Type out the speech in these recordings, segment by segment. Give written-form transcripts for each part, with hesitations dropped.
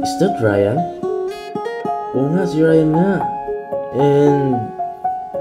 Is that Ryan? Oo nga, si Ryan nga. And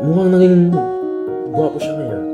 mukhang naging gwapo siya ngayon.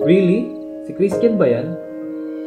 Really? Si Christian ba yan?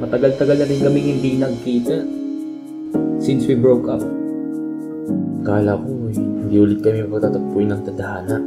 Matagal-tagal na rin kaming hindi nagkita. Since we broke up. Kala ko hindi ulit kami magtatagpuin ng tadhana.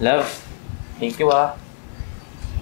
Love, thank you ah.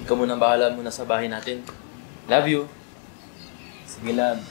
Ikaw muna bahala muna sa bahay natin. Love you. Sige, love.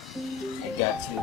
I got you.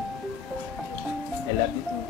I love you too.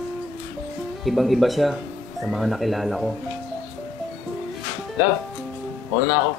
Ibang-iba siya sa mga nakilala ko. Love, mauna na ako.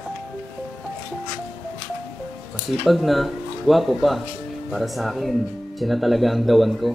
Masipag na, gwapo pa. Para sa akin, siya na talaga ang dawan ko.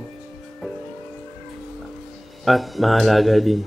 At mahalaga din.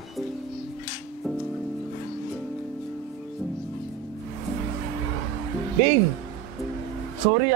Babe! Sorry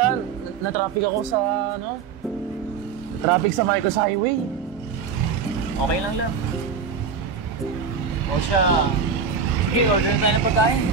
na-traffic ako sa traffic sa Marcos Highway. Okay lang lang. O siya, sige, order na tayo ng pagkain.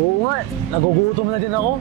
Oo nga, nagugutom na din ako.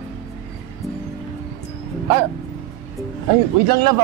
Ay, wait lang love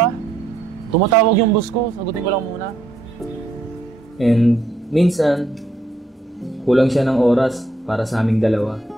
Tumatawag yung boss ko, sagutin ko lang muna. And minsan, kulang siya ng oras para sa aming dalawa.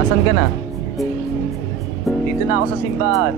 Nasaan ka na? Dito na ako sa simbahan.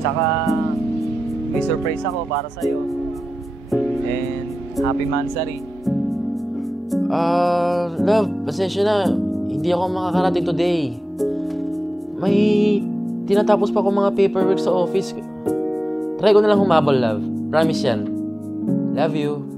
Tsaka may surprise ako para sa'yo. And happy Mansari. Love, pasensya na. Hindi ako makakarating today. May tinatapos pa akong mga paperwork sa office. Try ko na lang humabol, love. Promise yan. Love you.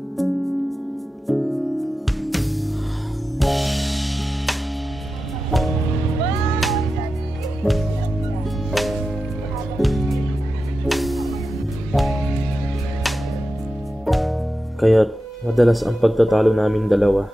Kaya't madalas ang pagtatalo naming dalawa.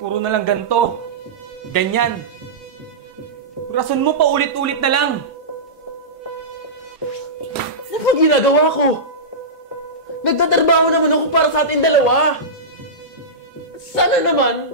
Puro na lang ganito. Ganyan. Rason mo pa ulit-ulit na lang. Ano ba ginagawa ko? Nagtatrabaho naman ako para sa ating dalawa. Sana naman,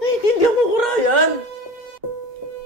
naiintindihan mo ko, Ryan.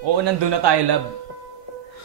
Oo, nandun na tayo, love.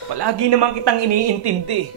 Palagi naman kitang iniintindi.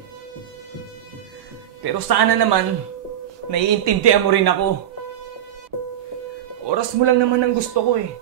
Pero sana naman, naiintindihan mo rin ako. Oras mo lang naman ang gusto ko eh.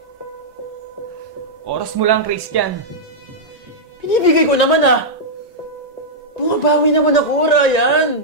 Oras mo lang, Christian. Binibigay ko naman Bumabawi naman ako, Ryan.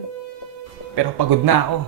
Pero pagod na ako.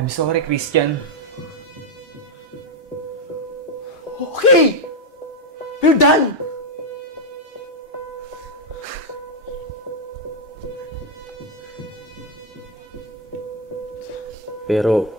I'm sorry, Christian. Okay! We're done! Pero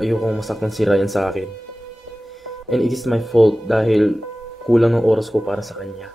ayokong masaktan si Ryan sa akin. And it is my fault dahil kulang ng oras ko para sa kanya.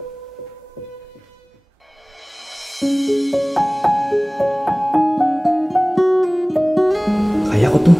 Kaya ko to.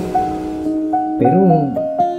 Pero,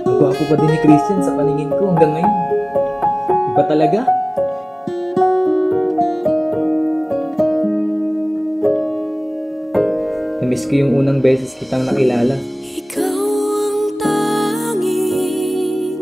ang gwapo pa din ni Christian sa paningin ko hanggang ngayon. Iba talaga. Namiss ko yung unang beses kitang nakilala. Ikaw ang tanging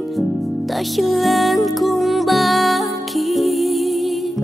dahilan kung bakit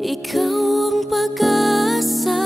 ikaw ang pag-asa,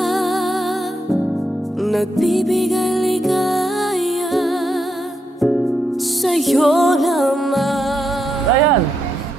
nagbibigay ligaya sa'yo lamang. Ryan!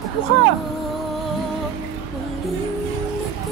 Upo ka!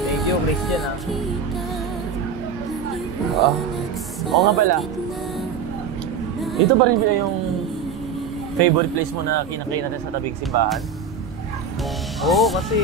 Thank you, Christian Oo nga pala. Ito ba rin pala yung favorite place mo na kinakain natin sa tabing simbahan? Oo, kasi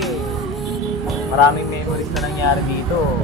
maraming memories na nangyari dito.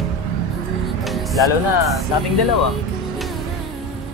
Lalo na sa ating dalawa.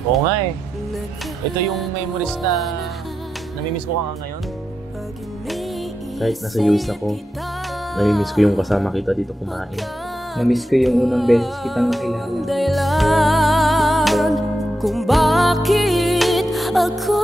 Oo nga eh. Ito yung memories na namimiss ko hanggang ngayon. Kahit nasa US ako, namimiss ko yung kasama kita dito kumain. Na-miss ko yung unang beses kitang nakilala. Dahilan kung bakit ako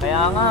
Kaya nga,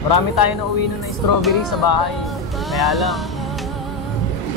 marami tayo na uwi na strawberry sa bahay. Kaya lang,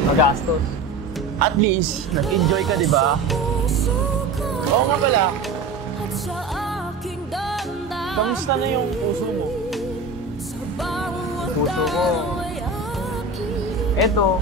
magastos. At least, nag-enjoy ka, di ba? Oo nga pala. at sa aking damdamin. Kamusta na yung puso mo? Puso ko, eto,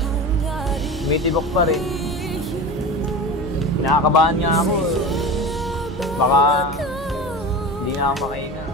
tumitibok pa rin. Nakakabahan nga ako. Baka hindi na ako makahinga.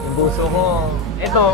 Yung puso ko, eto,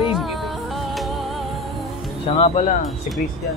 baby. Siya nga pala, si Christian.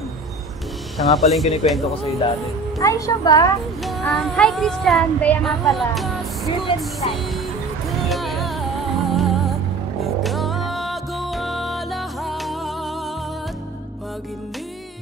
Siya nga pala yung kinikwento ko sa'yo dati. Hi, siya ba? Hi, Christian. Gaya nga pala. Girlfriend Milan.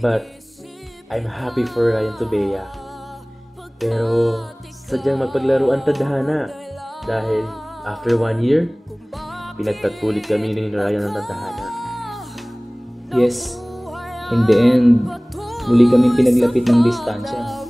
But, I'm happy for Ryan to Bea. Pero, sadyang magpaglaro ang tadhana. Dahil, after 1 year, pinagtagpulit kami ni Ryan ng tadhana. Yes, in the end, muli kaming pinaglapit ng distansya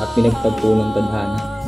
at pinagtagpo ng tadhana.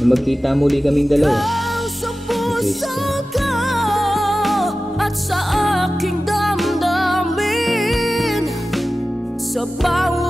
Na magkita muli kaming dalawa ni Christian. At sa aking damdamin sa bawat